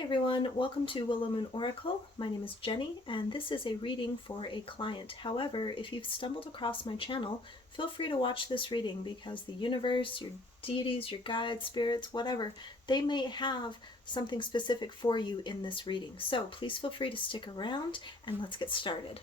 Hey everyone, welcome to Willow Moon Oracle. My name is Jenny and this is a reading for a client. However, if you've stumbled across my channel, feel free to watch this reading because the universe, your deities, your guides, spirits, whatever, they may have something specific for you in this reading. So please feel free to stick around and let's get started.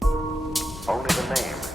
Only the names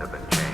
have been changed.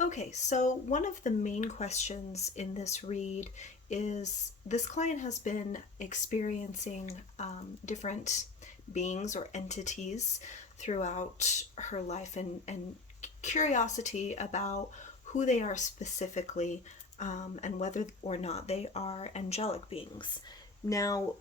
Okay, so one of the main questions in this read is this client has been experiencing different beings or entities throughout her life and curiosity about who they are specifically and whether or not they are angelic beings. Now,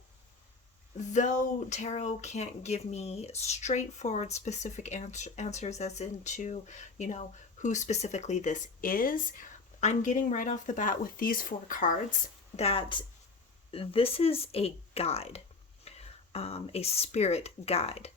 though tarot can't give me straightforward specific answers as into who specifically this is, I'm getting right off the bat with these four cards that this is a guide, a spirit guide.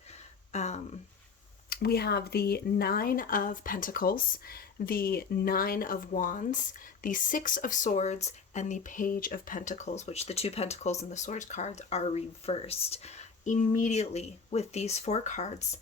We have the Nine of Pentacles, the Nine of Wands, the Six of Swords, and the Page of Pentacles, which the two Pentacles and the Swords cards are reversed. Immediately with these four cards,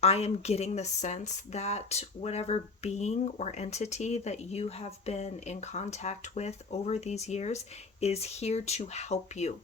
I am getting the sense that whatever being or entity that you have been in contact with over these years is here to help you.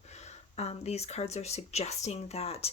These cards are suggesting that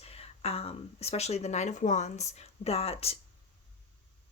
especially the Nine of Wands, that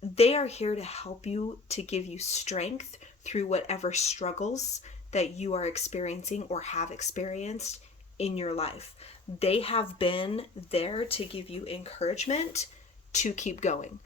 they are here to help you, to give you strength through whatever struggles that you are experiencing or have experienced in your life. They have been there to give you encouragement to keep going.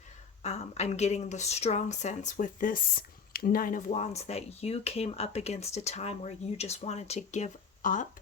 I'm getting the strong sense with this Nine of Wands that you came up against a time where you just wanted to give up,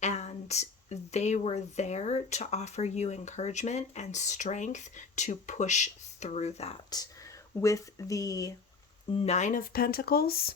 and they were there to offer you encouragement and strength to push through that. With the Nine of Pentacles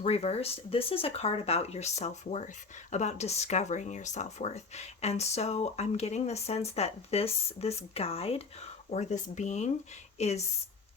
reversed, this is a card about your self-worth, about discovering your self-worth. And so I'm getting the sense that this guide or this being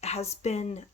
has been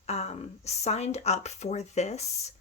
signed up for this,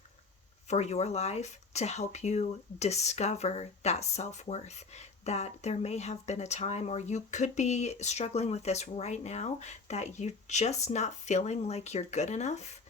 for your life, to help you discover that self-worth. That there may have been a time, or you could be struggling with this right now, that you're just not feeling like you're good enough.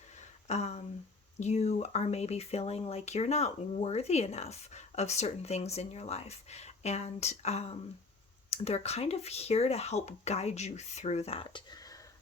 You are maybe feeling like you're not worthy enough of certain things in your life. And they're kind of here to help guide you through that.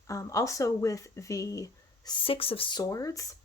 Also with the Six of Swords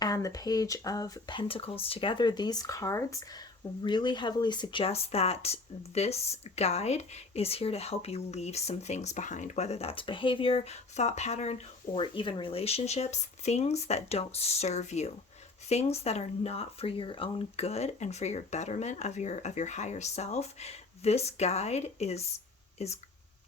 and the Page of Pentacles together, these cards really heavily suggest that this guide is here to help you leave some things behind, whether that's behavior, thought pattern, or even relationships, things that don't serve you, things that are not for your own good and for your betterment of your higher self. This guide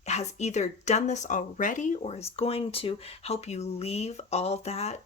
has either done this already or is going to help you leave all that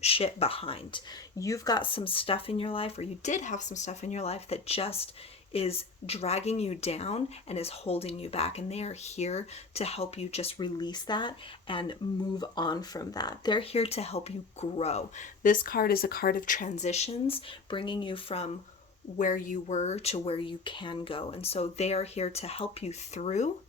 shit behind. You've got some stuff in your life, or you did have some stuff in your life that just is dragging you down and is holding you back, and they are here to help you just release that and move on from that. They're here to help you grow. This card is a card of transitions, bringing you from where you were to where you can go. And so they are here to help you through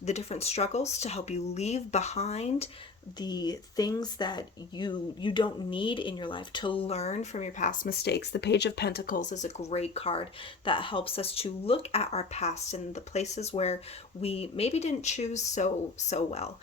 the different struggles, to help you leave behind the things that you don't need in your life, to learn from your past mistakes. The Page of Pentacles is a great card that helps us to look at our past and the places where we maybe didn't choose so well.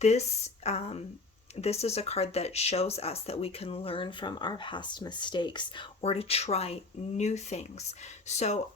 This is a card that shows us that we can learn from our past mistakes or to try new things. So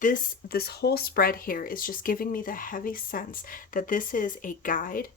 this whole spread here is just giving me the heavy sense that this is a guide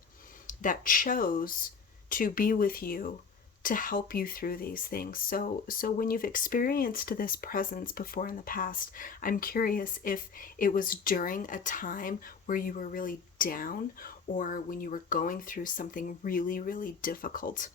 that chose to be with you, to help you through these things. So when you've experienced this presence before in the past, I'm curious if it was during a time where you were really down, or when you were going through something really, really difficult.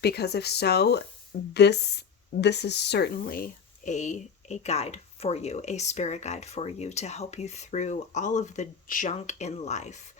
Because if so, this is certainly a guide for you, a spirit guide for you, to help you through all of the junk in life.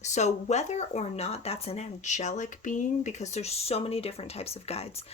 So whether or not that's an angelic being, because there's so many different types of guides,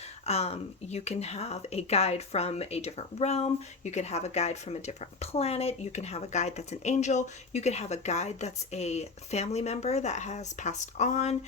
you can have a guide from a different realm, you could have a guide from a different planet, you can have a guide that's an angel, you could have a guide that's a family member that has passed on,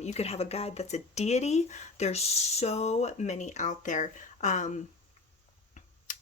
you could have a guide that's a deity. There's so many out there.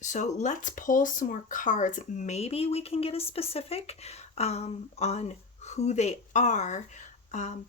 So let's pull some more cards. Maybe we can get a specific on who they are,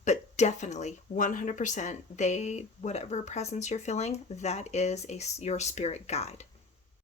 but definitely 100% whatever presence you're feeling, that is your spirit guide.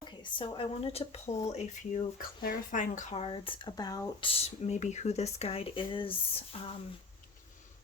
Okay, so I wanted to pull a few clarifying cards about maybe who this guide is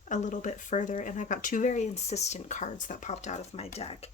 a little bit further, and I got two very insistent cards that popped out of my deck.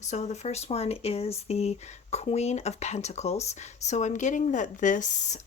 So the first one is the Queen of Pentacles. So I'm getting that this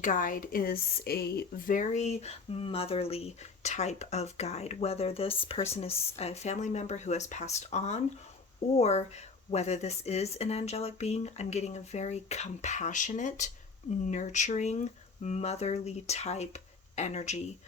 guide is a very motherly type of guide, whether this person is a family member who has passed on or whether this is an angelic being. I'm getting a very compassionate, nurturing, motherly type energy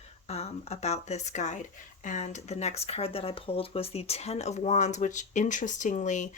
about this guide. And the next card that I pulled was the 10 of Wands, which interestingly,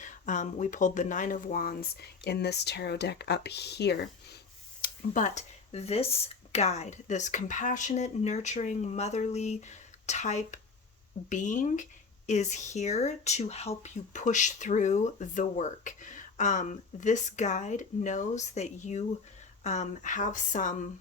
we pulled the 9 of Wands in this tarot deck up here. But this guide, this compassionate, nurturing, motherly type being is here to help you push through the work. This guide knows that you have some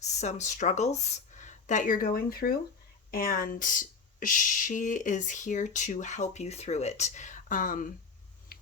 struggles that you're going through, and she is here to help you through it.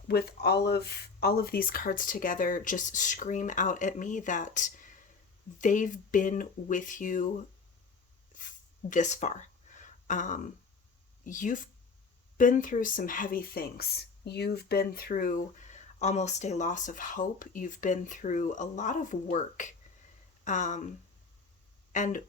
With all of these cards together, just scream out at me that they've been with you this far. You've been through some heavy things. You've been through almost a loss of hope. You've been through a lot of work. And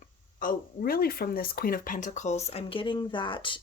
really from this Queen of Pentacles, I'm getting that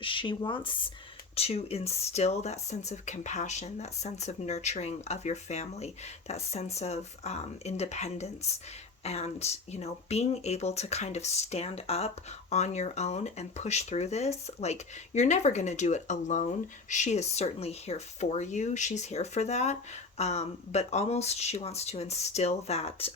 she wants to instill that sense of compassion, that sense of nurturing of your family, that sense of independence, and, you know, being able to kind of stand up on your own and push through this. Like, you're never going to do it alone. She is certainly here for you. She's here for that. But almost she wants to instill that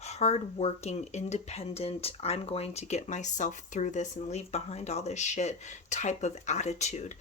hardworking, independent, I'm going to get myself through this and leave behind all this shit type of attitude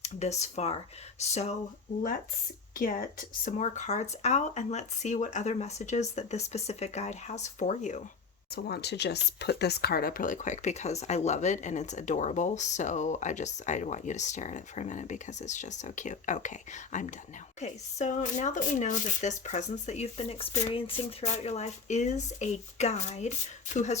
this far. So let's get some more cards out and let's see what other messages that this specific guide has for you. So I want to just put this card up really quick because I love it and it's adorable. So I want you to stare at it for a minute because it's just so cute. Okay, I'm done now. Okay, so now that we know that this presence that you've been experiencing throughout your life is a guide who has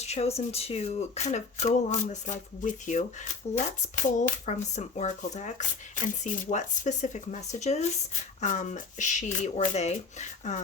chosen to kind of go along this life with you, let's pull from some oracle decks and see what specific messages she or they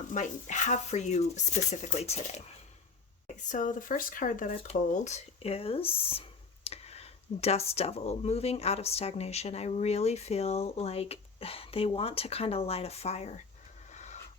might have for you specifically today. So the first card that I pulled is Dust Devil, moving out of stagnation. I really feel like they want to kind of light a fire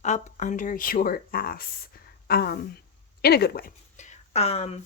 up under your ass, in a good way. I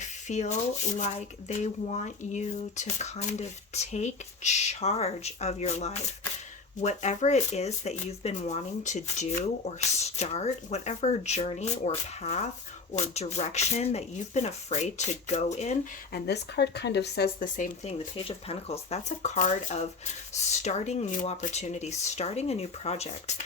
feel like they want you to kind of take charge of your life. Whatever it is that you've been wanting to do or start, whatever journey or path or direction that you've been afraid to go in, and this card kind of says the same thing, the Page of Pentacles. That's a card of starting new opportunities, starting a new project,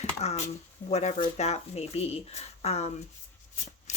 whatever that may be.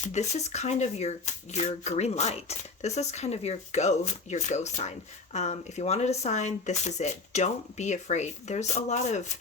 This is kind of your green light. This is kind of your go sign. If you wanted a sign, this is it. Don't be afraid. There's a lot of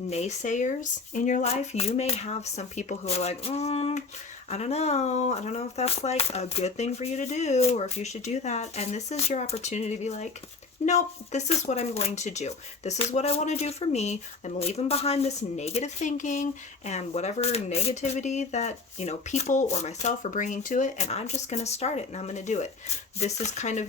naysayers in your life. You may have some people who are like, I don't know if that's like a good thing for you to do or if you should do that. And this is your opportunity to be like, nope, this is what I'm going to do. This is what I want to do for me. I'm leaving behind this negative thinking and whatever negativity that, you know, people or myself are bringing to it, and I'm just going to start it and I'm going to do it. This is kind of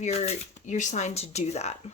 your sign to do that.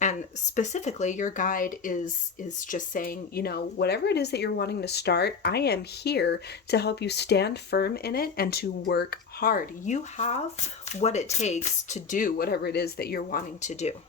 And specifically, your guide is just saying, whatever it is that you're wanting to start, I am here to help you stand firm in it and to work hard. You have what it takes to do whatever it is that you're wanting to do.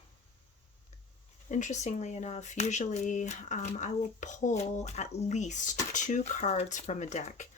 Interestingly enough, usually I will pull at least 2 cards from a deck.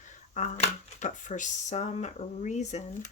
But for some reason,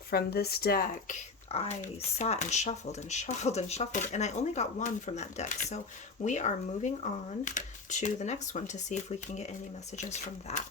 from this deck, I sat and shuffled and shuffled and shuffled, and I only got 1 from that deck. So we are moving on to the next one to see if we can get any messages from that.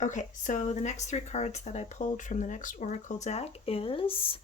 Okay, so the next 3 cards that I pulled from the next Oracle deck is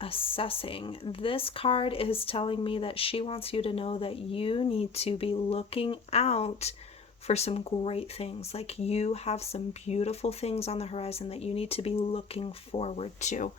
assessing. This card is telling me that she wants you to know that you need to be looking out for some great things. Like, you have some beautiful things on the horizon that you need to be looking forward to.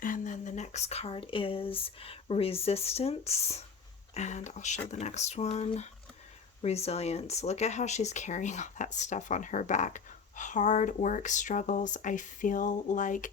And then the next card is resistance. And I'll show the next one. Resilience. Look at how she's carrying all that stuff on her back. Hard work, struggles. I feel like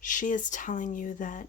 she is telling you that,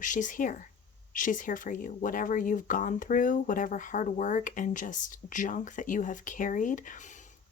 she's here. She's here for you. Whatever you've gone through, whatever hard work and just junk that you have carried,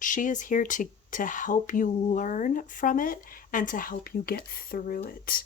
she is here to help you learn from it and to help you get through it.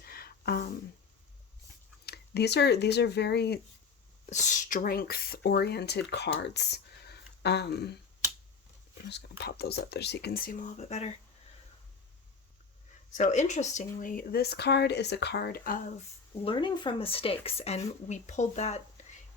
These are very strength-oriented cards. I'm just going to pop those up there so you can see them a little bit better. So interestingly, this card is a card of learning from mistakes, and we pulled that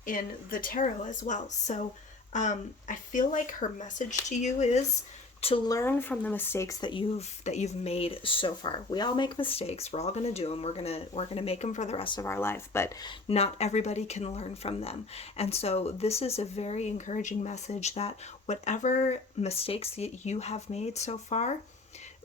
in the tarot as well. So I feel like her message to you is to learn from the mistakes that you've made so far. We all make mistakes. We're all going to do them. We're going to make them for the rest of our life, but not everybody can learn from them. And so this is a very encouraging message that whatever mistakes that you have made so far,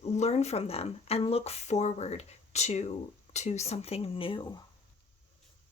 learn from them and look forward to something new.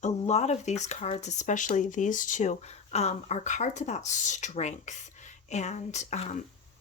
A lot of these cards, especially these 2, are cards about strength. And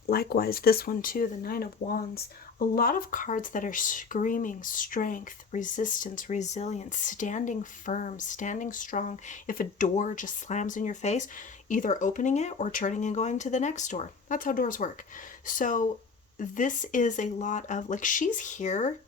likewise, this one too, the 9 of Wands, a lot of cards that are screaming strength, resistance, resilience, standing firm, standing strong. If a door just slams in your face, either opening it or turning and going to the next door. That's how doors work. So this is a lot of, like, she's here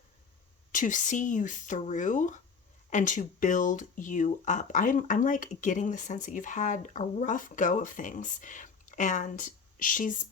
to see you through and to build you up. I'm like getting the sense that you've had a rough go of things, and she's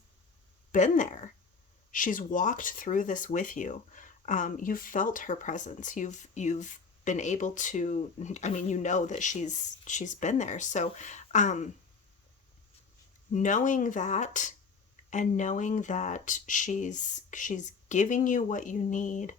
been there. She's walked through this with you. You've felt her presence. You've been able to, that she's been there. So knowing that, and knowing that she's giving you what you need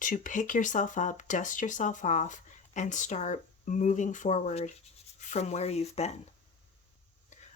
to pick yourself up, dust yourself off, and start moving forward from where you've been.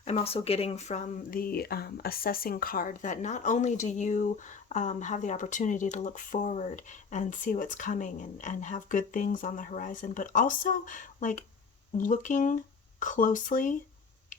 I'm also getting from the assessing card that not only do you have the opportunity to look forward and see what's coming and have good things on the horizon, but also like looking closely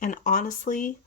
and honestly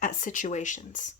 at situations.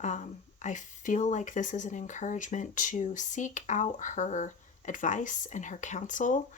I feel like this is an encouragement to seek out her advice and her counsel,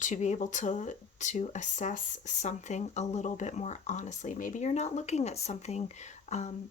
to be able to assess something a little bit more honestly. Maybe you're not looking at something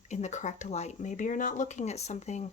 in the correct light. Maybe you're not looking at something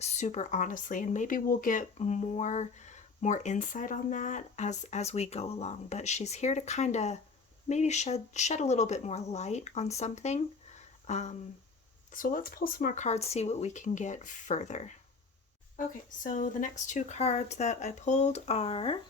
super honestly, and maybe we'll get more insight on that as we go along. But she's here to kind of maybe shed a little bit more light on something. So let's pull some more cards, see what we can get further. Okay, so the next 2 cards that I pulled are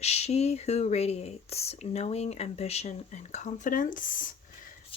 She Who Radiates, Knowing, Ambition, and Confidence.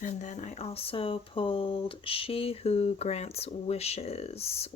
And then I also pulled She Who Grants Wishes,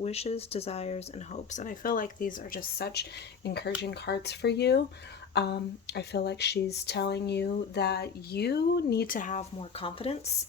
Desires, and Hopes. And I feel like these are just such encouraging cards for you. I feel like she's telling you that you need to have more confidence,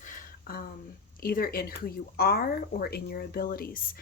either in who you are or in your abilities.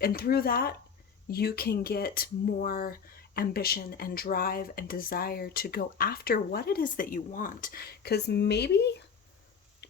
And through that, you can get more ambition and drive and desire to go after what it is that you want. Because maybe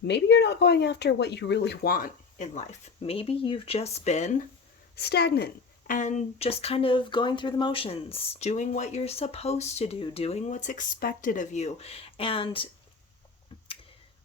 you're not going after what you really want in life. Maybe you've just been stagnant and just kind of going through the motions, doing what you're supposed to do, doing what's expected of you. And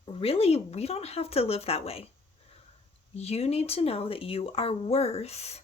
really, we don't have to live that way. You need to know that you are worth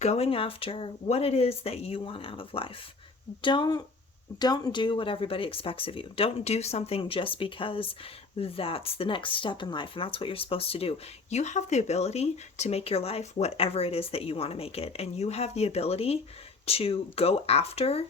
going after what it is that you want out of life. Don't do what everybody expects of you. Don't do something just because that's the next step in life and that's what you're supposed to do. You have the ability to make your life whatever it is that you want to make it. And you have the ability to go after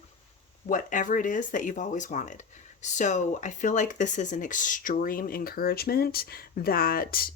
whatever it is that you've always wanted. So I feel like this is an extreme encouragement that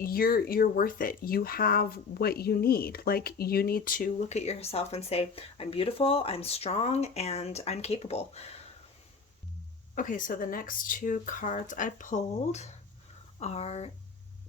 you're worth it. You have what you need. Like, you need to look at yourself and say, I'm beautiful, I'm strong, and I'm capable. Okay, so the next two cards I pulled are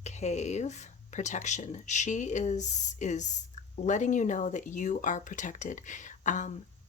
Cave, protection. She is letting you know that you are protected.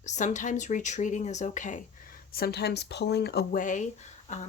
Sometimes retreating is okay. Sometimes pulling away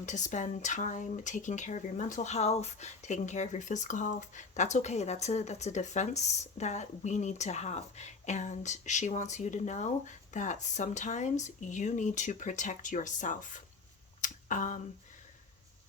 to spend time taking care of your mental health, taking care of your physical health, that's okay. That's a defense that we need to have. And she wants you to know that sometimes you need to protect yourself.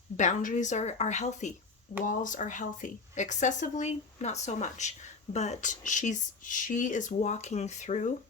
Boundaries are healthy. Walls are healthy. Excessively, not so much. But she is walking through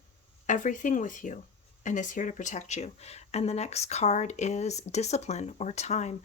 everything with you and is here to protect you. And the next card is discipline or time.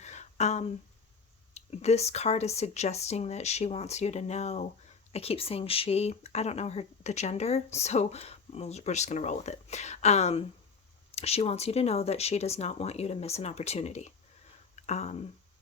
This card is suggesting that she wants you to know. I keep saying she. I don't know the gender, so we're just going to roll with it. She wants you to know that she does not want you to miss an opportunity.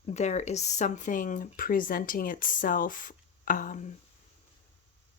There is something presenting itself,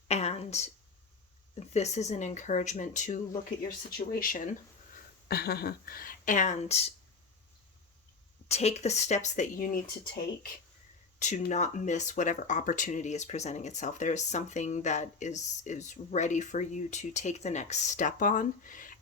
and this is an encouragement to look at your situation and take the steps that you need to take to not miss whatever opportunity is presenting itself. There is something that is ready for you to take the next step on.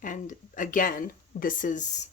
And again, this is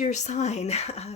your sign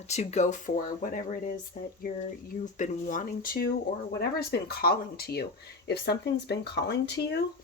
to go for whatever it is that you've been wanting to, or whatever's been calling to you. If something's been calling to you,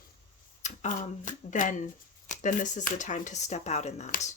then this is the time to step out in that.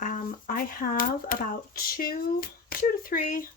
I have about two to three,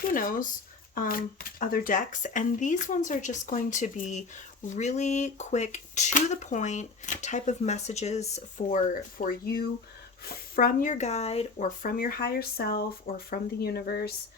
who knows, other decks, and these ones are just going to be really quick, to the point type of messages for you from your guide or from your higher self or from the universe.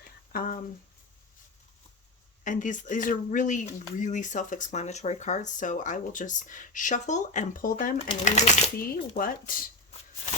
And these are really, really self-explanatory cards, so I will just shuffle and pull them and we will see what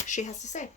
she has to say.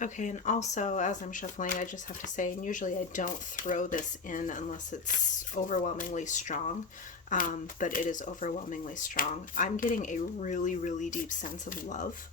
Okay, and also as I'm shuffling, I just have to say, and usually I don't throw this in unless it's overwhelmingly strong, but it is overwhelmingly strong. I'm getting a really, really deep sense of love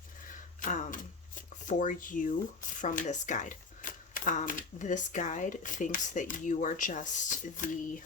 for you from this guide. This guide thinks that you are just the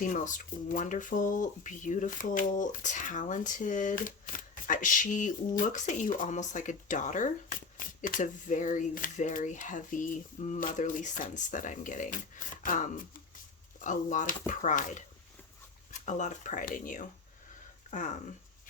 most wonderful, beautiful, talented. She looks at you almost like a daughter. It's a very, very heavy motherly sense that I'm getting. A lot of pride in you.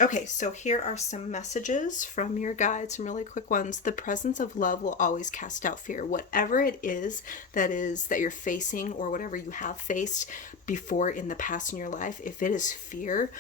Okay, so here are some messages from your guide, some really quick ones. The presence of love will always cast out fear. Whatever it is that you're facing, or whatever you have faced before in the past in your life, if it is fear,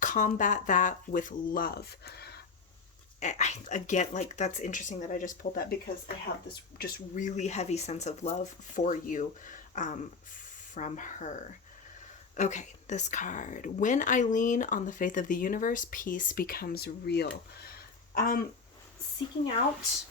combat that with love. Again, like, that's interesting that I just pulled that, because I have this just really heavy sense of love for you from her. Okay, this card. When I lean on the faith of the universe, peace becomes real. Seeking out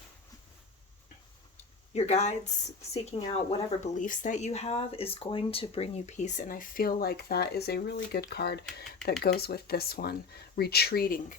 your guides, seeking out whatever beliefs that you have is going to bring you peace. And I feel like that is a really good card that goes with this one. Retreating.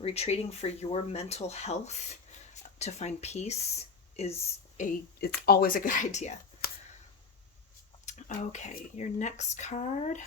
Retreating for your mental health to find peace it's always a good idea. Okay, your next card.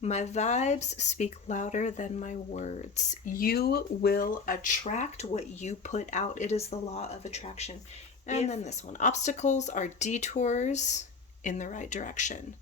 My vibes speak louder than my words. You will attract what you put out. It is the law of attraction. And then this one. Obstacles are detours in the right direction.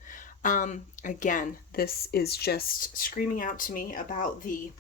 Again, this is just screaming out to me about the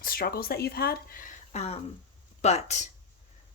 struggles that you've had. But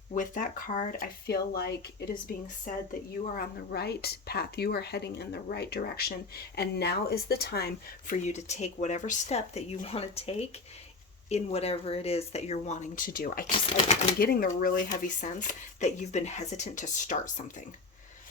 with that card, I feel like it is being said that you are on the right path. You are heading in the right direction. And now is the time for you to take whatever step that you want to take in whatever it is that you're wanting to do. I'm getting the really heavy sense that you've been hesitant to start something.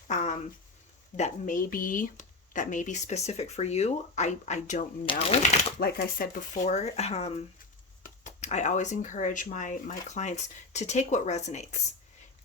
That may be specific for you. I don't know. Like I said before, I always encourage my clients to take what resonates.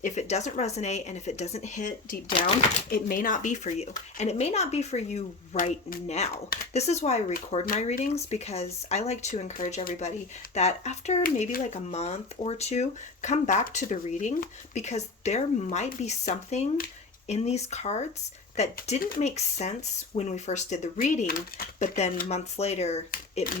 If it doesn't resonate and if it doesn't hit deep down, it may not be for you. And it may not be for you right now. This is why I record my readings, because I like to encourage everybody that after maybe like a month or two, come back to the reading, because there might be something in these cards that didn't make sense when we first did the reading, but then months later it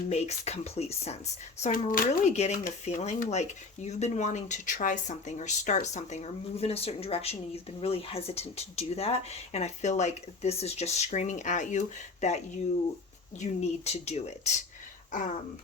makes complete sense. So I'm really getting the feeling like you've been wanting to try something or start something or move in a certain direction, and you've been really hesitant to do that. And I feel like this is just screaming at you that you need to do it. I'm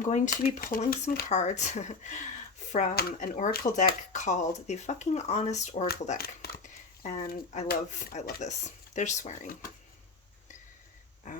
going to be pulling some cards from an oracle deck called the Fucking Honest Oracle Deck. And I love this. They're swearing.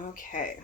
Okay.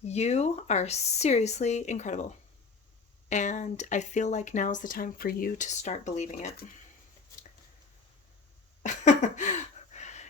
You are seriously incredible. And I feel like now's the time for you to start believing it.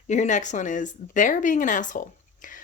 Your next one is they're being an asshole.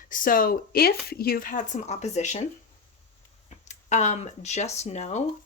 So if you've had some opposition, just know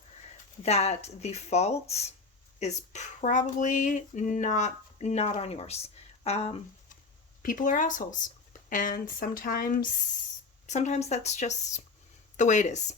that the fault is probably not on yours. People are assholes, and sometimes that's just the way it is.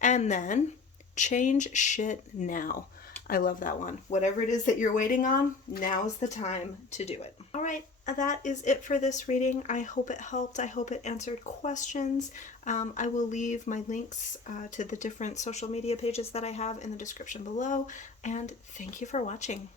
And then change shit now. I love that one. Whatever it is that you're waiting on, now's the time to do it. All right, that is it for this reading. I hope it helped. I hope it answered questions. I will leave my links to the different social media pages that I have in the description below. And thank you for watching.